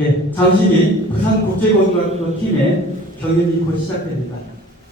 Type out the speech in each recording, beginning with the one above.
예, 잠시 뒤 부산국제고등학교 팀의 경연이 곧 시작됩니다.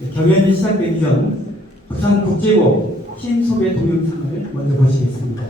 예, 경연이 시작되기 전 부산국제고 팀 소개 동영상을 먼저 보시겠습니다.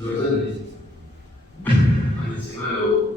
여자는 아니 제가요.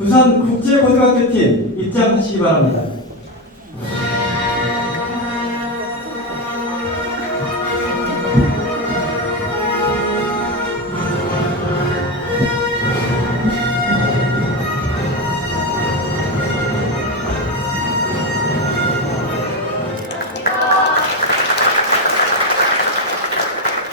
부산국제고등학교팀 입장하시기 바랍니다.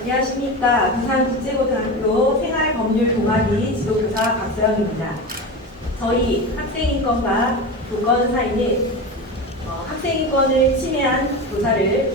안녕하십니까. 부산국제고등학교 생활법률 동아리 지도교사 박서영입니다. 저희 학생인권과 교권 사이 및 학생인권을 침해한 교사를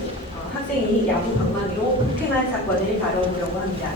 학생이 야구 방망이로 폭행한 사건을 다뤄보려고 합니다.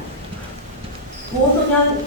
보호소년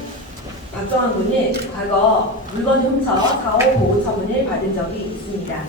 박정환 군은 과거 물건 훔쳐 사후 보호 처분을 받은 적이 있습니다.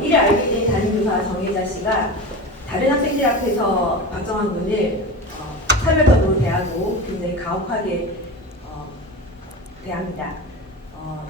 이를 알게 된 담임교사 정혜자 씨가 다른 학생들 앞에서 박정환 군을 차별적으로 대하고 굉장히 가혹하게 대합니다.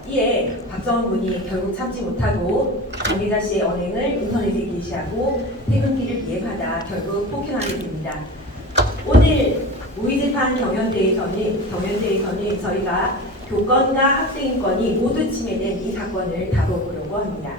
이에 박정환 군이 결국 참지 못하고 정혜자 씨의 언행을 인터넷에 게시하고 퇴근길을 비행하다 결국 폭행하게 됩니다. 오늘 우이집한 경연대에서는 저희가 교권과 학생인권이 모두 침해된 이 사건을 다뤄보려고 합니다.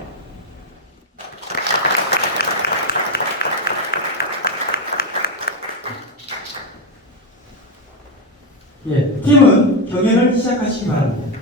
예, 팀은 경연을 시작하시기 바랍니다.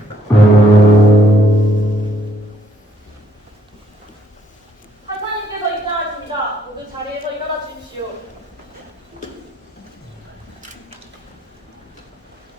판사님께서 입장하십니다. 모두 자리에서 일어나 주십시오.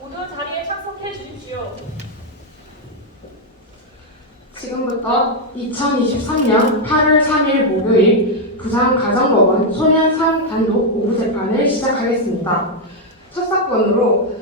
모두 자리에 착석해 주십시오. 지금부터 2023년 8월 3일 목요일 부산가정법원 소년 3 단독 오후 재판을 시작하겠습니다. 첫 사건으로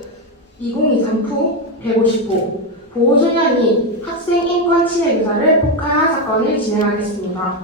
2023푸 150호 보호소년이 학생 인권 침해 교사를 폭행한 사건을 진행하겠습니다.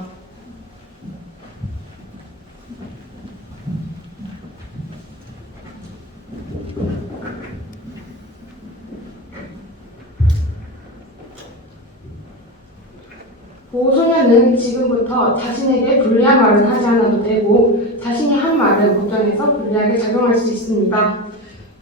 보호소년은 지금부터 자신에게 불리한 말은 하지 않아도 되고 자신이 한 말은 법정에서 불리하게 작용할 수 있습니다.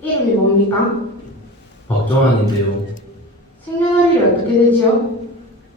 이름이 뭡니까? 박정환인데요. 생년월일이 어떻게 되지요?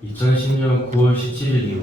2010년 9월 17일이요.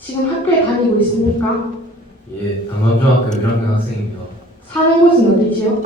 지금 학교에 다니고 있습니까? 예, 강남중학교 1학년 학생입니다. 사는 곳은 어디지요?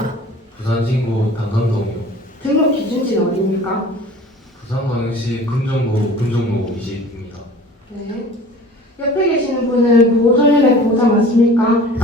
부산 진구 단감동이요. 등록 기준지는 어디입니까? 부산광역시 금정구 금정로 20입니다. 네. 옆에 계시는 분은 보호소년의 보호자 맞습니까?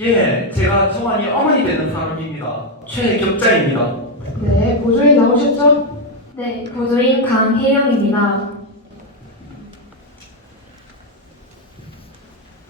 예, 제가 정환이 어머니 되는 사람입니다. 최격자입니다. 네. 보조인 나오셨죠? 네, 보조인 강혜영입니다.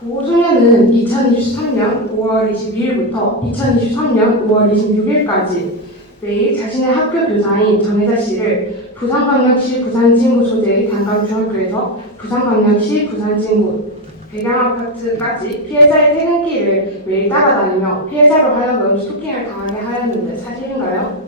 보호소년은 2023년 5월 22일부터 2023년 5월 26일까지 매일 자신의 학교 교사인 정혜자 씨를 부산광역시 부산진구 소재의 단감중학교에서 부산광역시 부산진구 백양아파트까지 피해자의 퇴근길을 매일 따라다니며 피해자로 하여금 스토킹을 당하게 하였는데 사실인가요?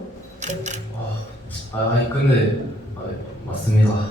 근데 맞습니다.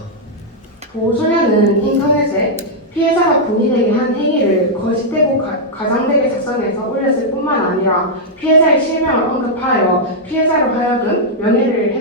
보호소년은 인터넷에 피해자가 본인에게 한 행위를 거짓되고 가장되게 작성해서 올렸을 뿐만 아니라 피해자의 실명을 언급하여 피해자로 하여금 명예를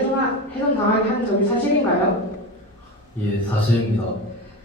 훼손당하게 한 점이 사실인가요? 예, 사실입니다.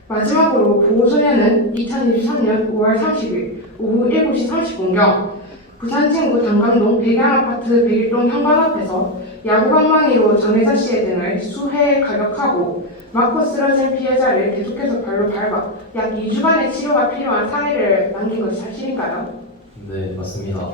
마지막으로 보호소년은 2023년 5월 30일 오후 7시 30분경 부산진구 단감동 백양아파트 101동 현관 앞에서 야구방망이로 정혜자 씨의 등을 수회 가격하고 맞고 쓰러진 피해자를 계속해서 발로 밟아 약 2주간의 치료가 필요한 사례를 남긴 것이 사실인가요? 네, 맞습니다.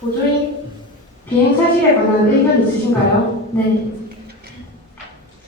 보조인 비행 사실에 관한 의견 있으신가요? 네.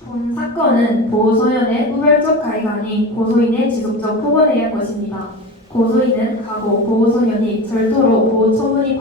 본 사건은 보호소년의 우별적 가해가 아닌 고소인의 지속적 폭언에 의한 것입니다. 고소인은 과거 보호소년이 절도로 보호처분을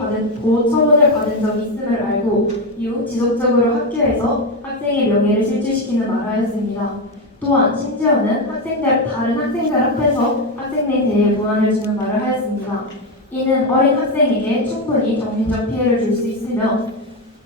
받은 적이 있음을 알고 이후 지속적으로 학교에서 학생의 명예를 실추시키는 말하였습니다. 또한 심지어는 다른 학생들 앞에서 학생에 대해 무안을 주는 말을 하였습니다. 이는 어린 학생에게 충분히 정신적 피해를 줄 수 있으며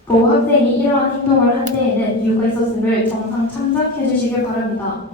보호 학생이 이러한 행동을 한 데에는 이유가 있었음을 정상 참작해 주시길 바랍니다.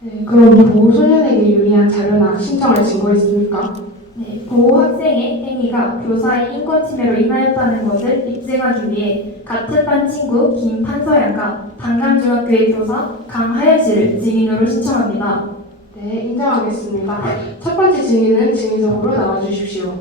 네, 그럼 보호소년에게 유리한 자료나 신청할 증거 있습니까? 네, 보호 학생의 행위가 교사의 인권 침해로 인하였다는 것을 입증하기 위해 같은 반 친구 김판서양과 단감중학교의 교사 강하연 씨를 증인으로 신청합니다. 네, 인정하겠습니다. 첫 번째 증인은 증인석으로 나와주십시오.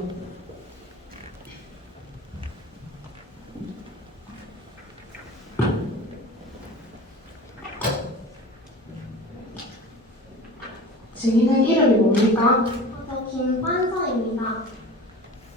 증인은 이름이 뭡니까? 저 김판서입니다.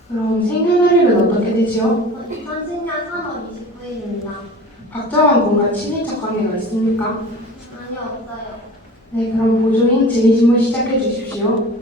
그럼 생년월일은 어떻게 되지요? 2010년 3월 29일입니다. 박정환 군과 친인척 관계가 있습니까? 아니요, 없어요. 네, 그럼 보조인 증인 질문 시작해 주십시오.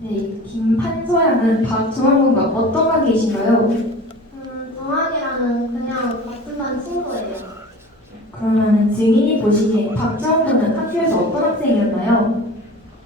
네, 김판서양은 박정환 군과 어떤 관계이신가요? 정환이라는 그냥 같은 반 친구예요. 그러면 증인이 보시기에 박정환 군은 학교에서 어떤 학생이었나요?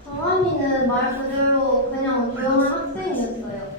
정환이는 말 그대로 그냥 조용한 학생이었어요.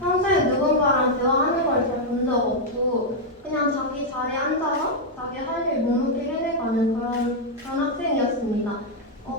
평소에 누군가랑 대화하는 걸 잘 본 적 없고 그냥 자기 자리에 앉아서 자기 할 일 묵묵히 해내가는 그런 학생이었습니다.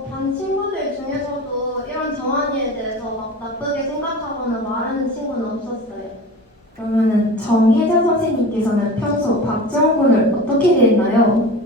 반 친구들 중에서도 이런 정환이에 대해서 막 나쁘게 생각하거나 말하는 친구는 없었어요. 그러면은 정혜자 선생님께서는 평소 박정환 군을 어떻게 대했나요?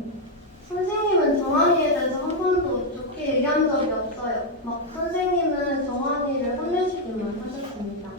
선생님은 정환이에 대해서 한 번도 좋게 얘기한 적이 없어요. 막 선생님은 정환이를 혼내시기만 하셨습니다.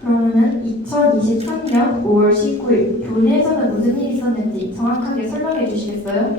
그러면은 2023년 5월 19일 교내에서는 무슨 일이 있었는지 정확하게 설명해 주시겠어요?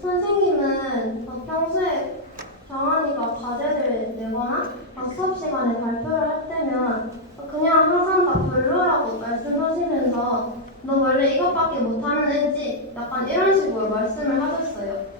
선생님은 평소에 정환이가 과제를 내거나 수업 시간에 발표를 할 때면 그냥 항상 다 별로라고 말씀하시면서 너 원래 이것밖에 못하는 애지? 약간 이런 식으로 말씀을 하셨어요.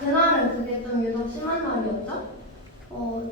그날은 그게 좀 유독 심한 날이었죠?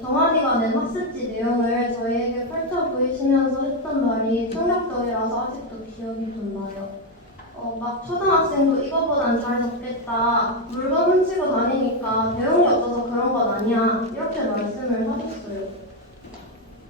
정환이가 낸 학습지 내용을 저희에게 펼쳐 보이시면서 했던 말이 충격적이라서 아직도 기억이 좀 나요. 막 초등학생도 이거보단 잘 적겠다. 물건 훔치고 다니니까 배운 게 없어서 그런 건 아니야. 이렇게 말씀을 하셨어요.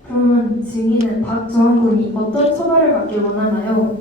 그러면 증인은 박정환 군이 어떤 처벌을 받길 원하나요?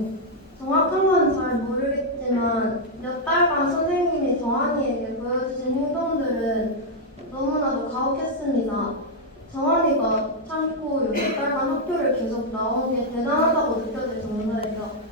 정확한 건 잘 모르겠지만 몇 달간 선생님이 정환이에게 보여주신 행동들은 너무나도 가혹했습니다. 정환이가 참고 몇 달간 학교를 계속 나온 게 대단하다고 느껴질 정도예요.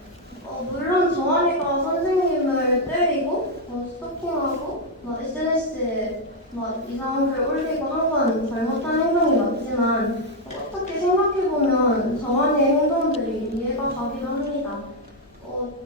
물론 정환이가 선생님을 때리고 스토킹하고 SNS에 뭐 이상한 글 올리고 한 건 잘못한 행동이 맞지만 어떻게 생각해보면 정한이의 행동들이 이해가 가기도 합니다.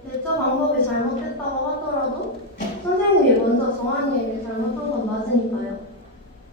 대처 방법이 잘못됐다고 하더라도 선생님이 먼저 정한이에게 잘못한 건 맞으니까요.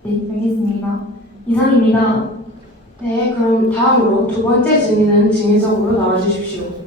네, 알겠습니다. 이상입니다. 네, 그럼 다음으로 두 번째 증인은 증인석으로 나와주십시오.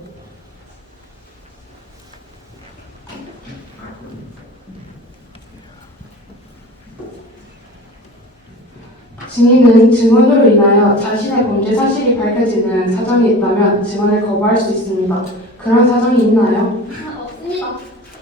증인은 증언으로 인하여 자신의 범죄 사실이 밝혀지는 사정이 있다면 증언을 거부할 수 있습니다. 그런 사정이 있나요? 없습니다.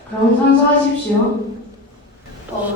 그럼 선서하십시오.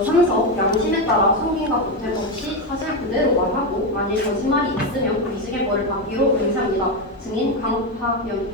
상석 양심에 따라 숨김과 보태 없이 사실 그대로 말하고 만일 거짓말이 있으면 위증의 벌을 받기로 의사입니다. 증인 강타현.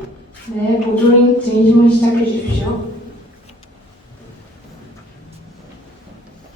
네, 보조인 증인신문 시작해 주십시오.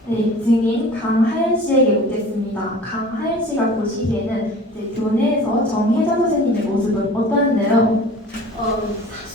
네, 증인 강하연 씨에게 묻겠습니다. 강하연 씨가 보시기에는 교내에서 정혜자 선생님의 모습은 어떠한데요?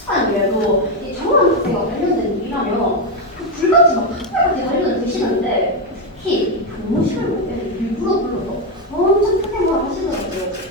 사실은 그래도 이 정원 학생과 관련된 일이라면 불같이 막 하늘같이 달려는 드시는데 특히 교무실을 볼 때는 일부러 불러서 엄청 크게 말하시더라고요.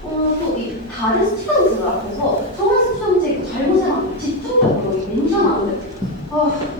또 이 다른 스튜던트들 앞에서 정원 스튜던트의 잘못에만 집중적으로 멘션하는데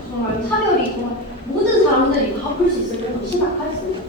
정말 차별이 정말 모든 사람들이 다 볼 수 있을 정도로 심각하겠습니다.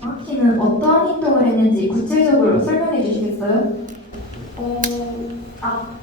정확히는 어떠한 행동을 했는지 구체적으로 설명해 주시겠어요?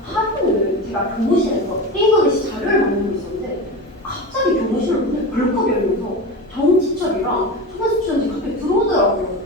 하루는 제가 교무실에서 잉글리시 자료를 만들고 있었는데 갑자기 교무실을 문을 벌컥 열면서 정지철이랑 초반 스튜던트가 갑자기 들어오더라고요.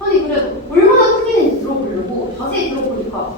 아니 그래도 얼마나 크게 된지 들어보려고 자세히 들어보니까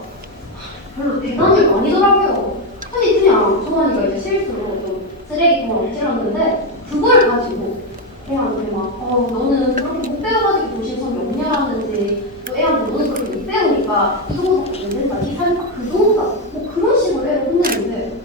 별로 대단한 일도 아니더라고요. 아니 그냥 정환이가 이제 실수로 좀 쓰레기통을 엎질렀는데 그걸 가지고 애한테 막 너는 그렇게 못 배워가지고 조심성이 없냐라는지 또 애한테 너는 그렇게 못 배우니까 이 정도밖에 안 된다 이 삶과 그 정도다 뭐 그런 식으로 애를 혼내는데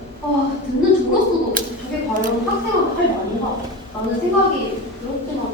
듣는 저로서도 저게 과연 학생한테 할 말인가 라는 생각이 들었지만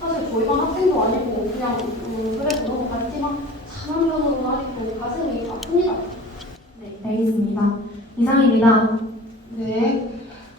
사실 저희 반 학생도 아니고 그냥 그래서 넘어갔지만 참 한편으로는 아직도 가슴이 아픕니다. 네, 알겠습니다. 이상입니다. 네.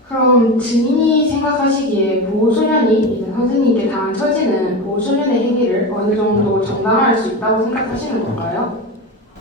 그럼 증인이 생각하시기에 보호소년이 이제 선생님께 당한 처지는 보호소년의 행위를 어느 정도 정당화할 수 있다고 생각하시는 건가요?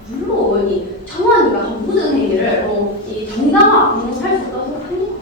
물론 이 정환이가 한 모든 행위를 이 정당화할 수 있다고 생각합니다.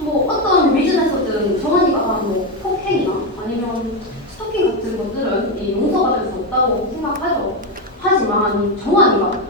뭐 어떤 리즌에서든 정환이가 한 뭐 폭행이나 아니면 스토킹 같은 것들은 이 용서받을 수 없다고 생각하죠. 하지만 이 정환이가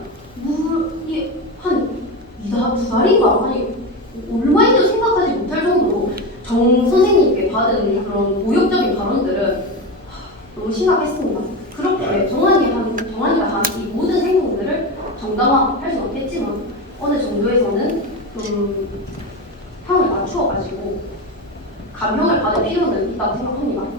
한 2달인가 아니 얼마인지도 생각하지 못할 정도로 정 선생님께 받은 그런 모욕적인 발언들은 너무 심각했습니다. 그렇게 정환이가 한 이 모든 행동들을 정당화할 수는 없겠지만 어느 정도에서는 좀 형을 낮추어가지고 감형을 받을 필요는 있다고 생각합니다.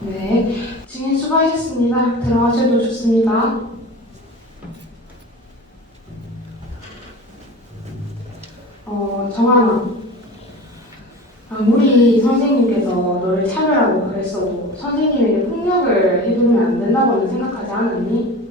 네. 증인 수고하셨습니다. 들어가셔도 좋습니다. 정한아. 아무리 선생님께서 너를 차별하고 그랬어도 선생님에게 폭력을 해두면 안 된다고는 생각하지 않았니?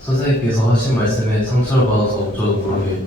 선생님께서 하신 말씀에 상처를 받아서 저도 모르게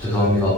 죄송합니다.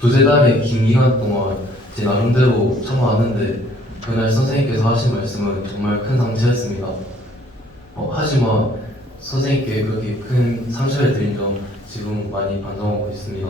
두세 달의 긴 기간 동안 제 나름대로 참아왔는데 그날 선생님께서 하신 말씀은 정말 큰 상처였습니다. 하지만 선생님께 그렇게 큰 상처를 드린 점 지금 많이 반성하고 있습니다.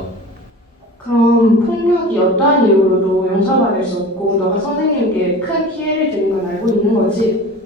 그럼 폭력이 어떠한 이유로도 용서받을 수 없고 너가 선생님께 큰 피해를 드린 건 알고 있는 거지?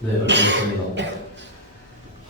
네, 알고 있습니다.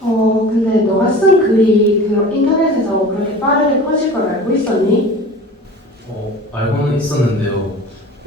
근데 너가 쓴 글이 그 인터넷에서 그렇게 빠르게 퍼질 걸 알고 있었니? 알고는 있었는데요.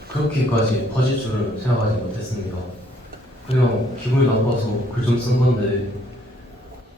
그렇게까지 퍼질 줄은 생각하지 못했습니다. 그냥 기분이 나빠서 글 좀 쓴 건데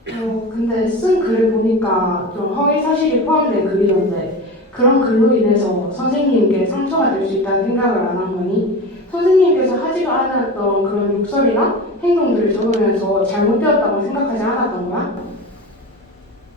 근데 쓴 글을 보니까 좀 허위 사실이 포함된 글이던데 그런 글로 인해서 선생님께 상처가 될 수 있다는 생각을 안 한 거니? 선생님께서 하지도 않았던 그런 욕설이나 행동들을 적으면서 잘못되었다고 생각하지 않았던 거야?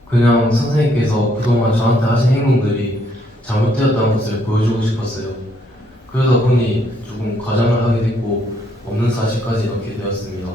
그냥 선생님께서 그동안 저한테 하신 행동들이 잘못되었다는 것을 보여주고 싶었어요. 그러다 보니 조금 과장을 하게 됐고 없는 사실까지 넣게 되었습니다.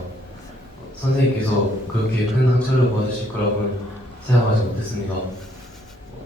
선생님께서 그렇게 큰 상처를 받으실 거라고는 생각하지 못했습니다.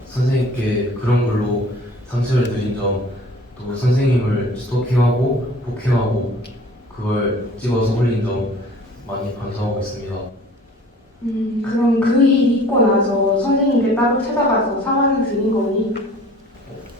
선생님께 그런 걸로 상처를 드린 점, 또 선생님을 스토킹하고 폭행하고 그걸 찍어서 올린 점 많이 반성하고 있습니다. 그럼 그 일 있고 나서 선생님께 따로 찾아가서 사과는 드린 거니?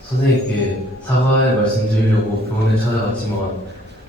선생님께 사과의 말씀드리려고 병원에 찾아갔지만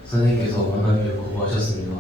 선생님께서 만나기를 거부하셨습니다.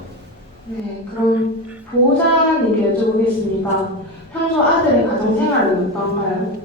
네, 그럼 보호자님께 여쭤보겠습니다. 평소 아들의 가정 생활은 어떤가요?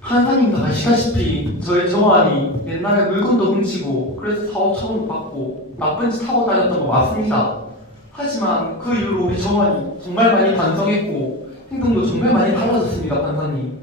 판사님도 아시다시피 저희 정환이 옛날에 물건도 훔치고 그래서 사업 처분 받고 나쁜 짓 하고 다녔던 거 맞습니다. 하지만 그 이후로 우리 정환이 정말 많이 반성했고 행동도 정말 많이 달라졌습니다, 판사님.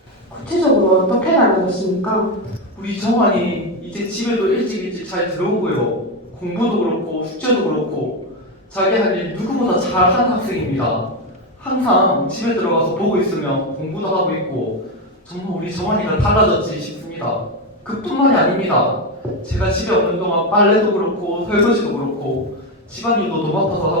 구체적으로 어떻게 달라졌습니까? 우리 정환이 이제 집에도 일찍 잘 들어오고요. 공부도 그렇고 숙제도 그렇고 자기 할 일 누구보다 잘하는 학생입니다. 항상 집에 들어가서 보고 있으면 공부도 하고 있고 정말 우리 정환이가 달라졌지 싶습니다. 그뿐만이 아닙니다. 제가 집에 없는 동안 빨래도 그렇고 설거지도 그렇고 집안일도 도맡아서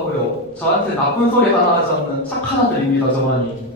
하고요. 저한테 나쁜 소리 하나 하지 않는 착한 아들입니다, 정환이.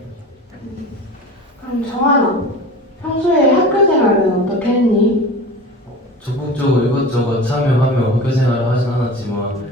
그럼 정한아, 평소에 학교 생활은 어떻게 했니? 적극적으로 이것저것 참여하며 학교 생활을 하진 않았지만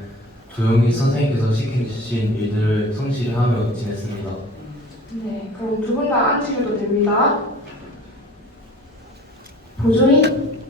조용히 선생님께서 시키신 일들을 성실히 하며 지냈습니다. 네, 그럼 두 분 다 앉으셔도 됩니다. 보조인,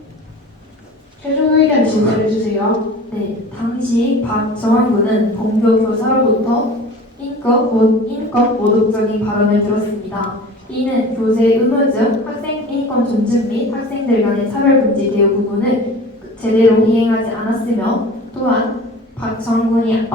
최종 의견 진술해주세요. 네, 당시 박정환 군은 본교 교사로부터 인권 모독적인 발언을 들었습니다. 이는 교세 의무 중 학생 인권 존중 및 학생들 간의 차별 금지 대우 부분을 제대로 이행하지 않았으며 또한 박정환 군이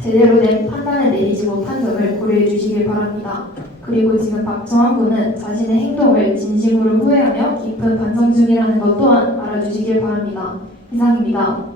제대로 된 판단을 내리지 못한 점을 고려해 주시길 바랍니다. 그리고 지금 박정환 군은 자신의 행동을 진심으로 후회하며 깊은 반성 중이라는 것 또한 알아주시길 바랍니다. 이상입니다.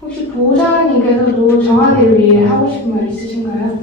혹시 보호자님께서도 정한이를 위해 하고 싶은 말 있으신가요?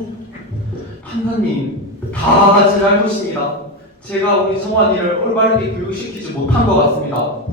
판사님, 다 제 잘못입니다. 제가 우리 정환이를 올바르게 교육시키지 못한 것 같습니다.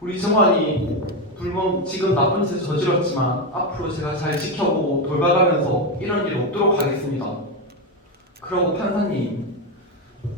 우리 정환이 물론 지금 나쁜 짓을 저질렀지만 앞으로 제가 잘 지켜보고 돌봐가면서 이런 일 없도록 하겠습니다. 그리고 판사님,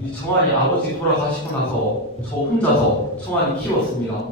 이 정환이 아버지 돌아가시고 나서 저 혼자서 정환이 키웠습니다.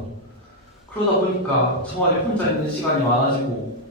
그러다 보니까 정환이 혼자 있는 시간이 많아지고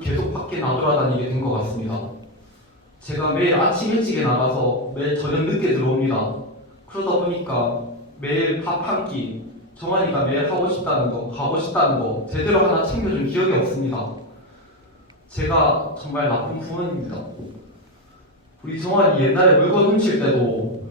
계속 밖에 나돌아다니게 된 것 같습니다. 제가 매일 아침 일찍에 나가서 매일 저녁 늦게 들어옵니다. 그러다 보니까 매일 밥 한 끼, 정환이가 매일 하고 싶다는 거, 가고 싶다는 거 제대로 하나 챙겨준 기억이 없습니다. 제가 정말 나쁜 부모입니다. 우리 정환이 옛날에 물건 훔칠 때도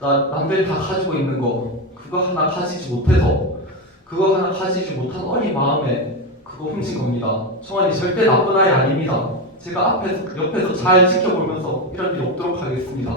남들 다 가지고 있는 거 그거 하나 가지지 못해서 그거 하나 가지지 못한 어린 마음에 그거 훔친 겁니다. 정환이 절대 나쁜 아이 아닙니다. 제가 옆에서 잘 지켜보면서 이런 일 없도록 하겠습니다.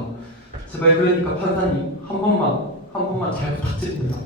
제발 그러니까 판사님 한 번만 잘 부탁드립니다.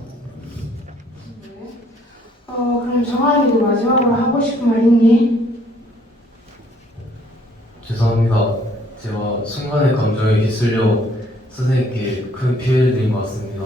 그럼 정한이도 마지막으로 하고 싶은 말 있니? 죄송합니다. 제가 순간의 감정에 휩쓸려 선생님께 큰 피해를 드린 것 같습니다.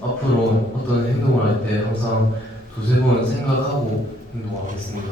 앞으로 어떤 행동을 할 때 항상 두세 번 생각하고 행동하겠습니다.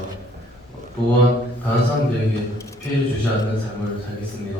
또한 다른 사람들에게 피해를 주지 않는 삶을 살겠습니다.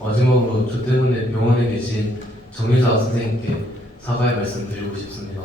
마지막으로 저 때문에 병원에 계신 정의자 선생님께 사과의 말씀 드리고 싶습니다.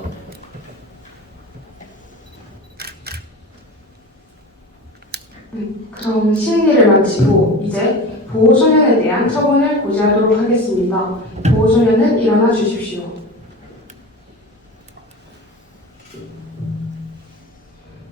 그럼 심리를 마치고 이제 보호소년에 대한 처분을 고지하도록 하겠습니다. 보호소년은 일어나 주십시오.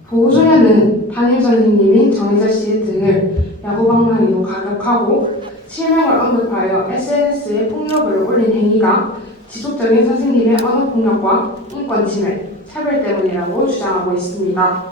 보호소년은 담임선생님인 정혜자 씨의 등을 야구방망이로 가격하고 실명을 언급하여 SNS에 폭력을 올린 행위가 지속적인 선생님의 언어폭력과 인권침해, 차별 때문이라고 주장하고 있습니다.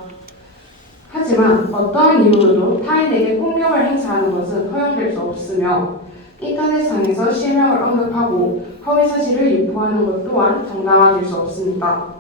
하지만 어떠한 이유로도 타인에게 폭력을 행사하는 것은 허용될 수 없으며 인터넷상에서 실명을 언급하고 허위사실을 유포하는 것 또한 정당화될 수 없습니다.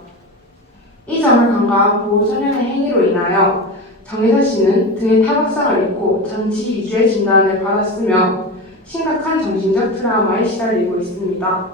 이 점을 간과한 보호소년의 행위로 인하여 정혜자 씨는 등에 타박상을 입고 장치 2주의 진단을 받았으며 심각한 정신적 트라우마에 시달리고 있습니다.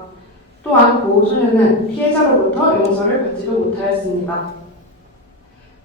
또한 보호소년은 피해자로부터 용서를 받지도 못하였습니다.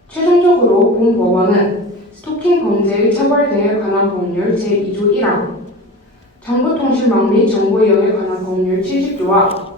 최종적으로 본 법원은 스토킹 범죄의 처벌 등에 관한 법률 제2조 1항, 정보통신망 및 정보이용에 관한 법률 70조와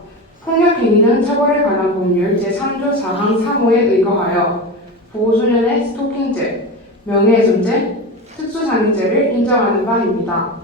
폭력행위 등 처벌에 관한 법률 제3조 사항 3호에 의거하여 보호소년의 스토킹죄, 명예훼손죄, 특수장애죄를 인정하는 바입니다.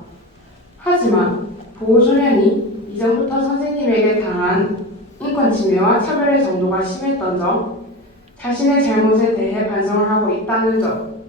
하지만 보호소년이 이전부터 선생님에게 당한 인권침해와 차별의 정도가 심했던 점, 자신의 잘못에 대해 반성을 하고 있다는 점,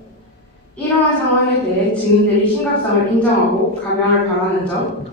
이러한 상황에 대해 증인들이 심각성을 인정하고 감형을 바라는 점,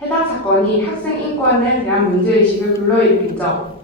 해당 사건이 학생 인권에 대한 문제의식을 불러일으킨 점,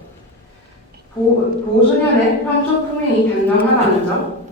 보호소년의 평소 품행이 단정하다는 점,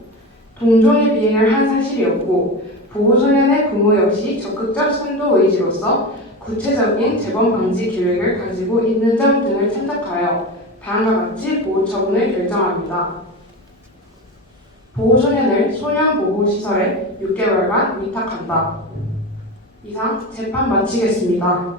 동종의 비행을 한 사실이 없고 보호소년의 부모 역시 적극적 선도 의지로서 구체적인 재범 방지 계획을 가지고 있는 점 등을 참작하여 다음과 같이 보호 처분을 결정합니다. 보호소년을 소년보호시설에 6개월간 위탁한다. 이상 재판 마치겠습니다.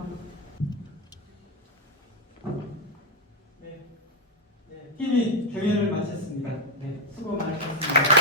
팀이 경연을 마쳤습니다. 네, 수고 많으셨습니다.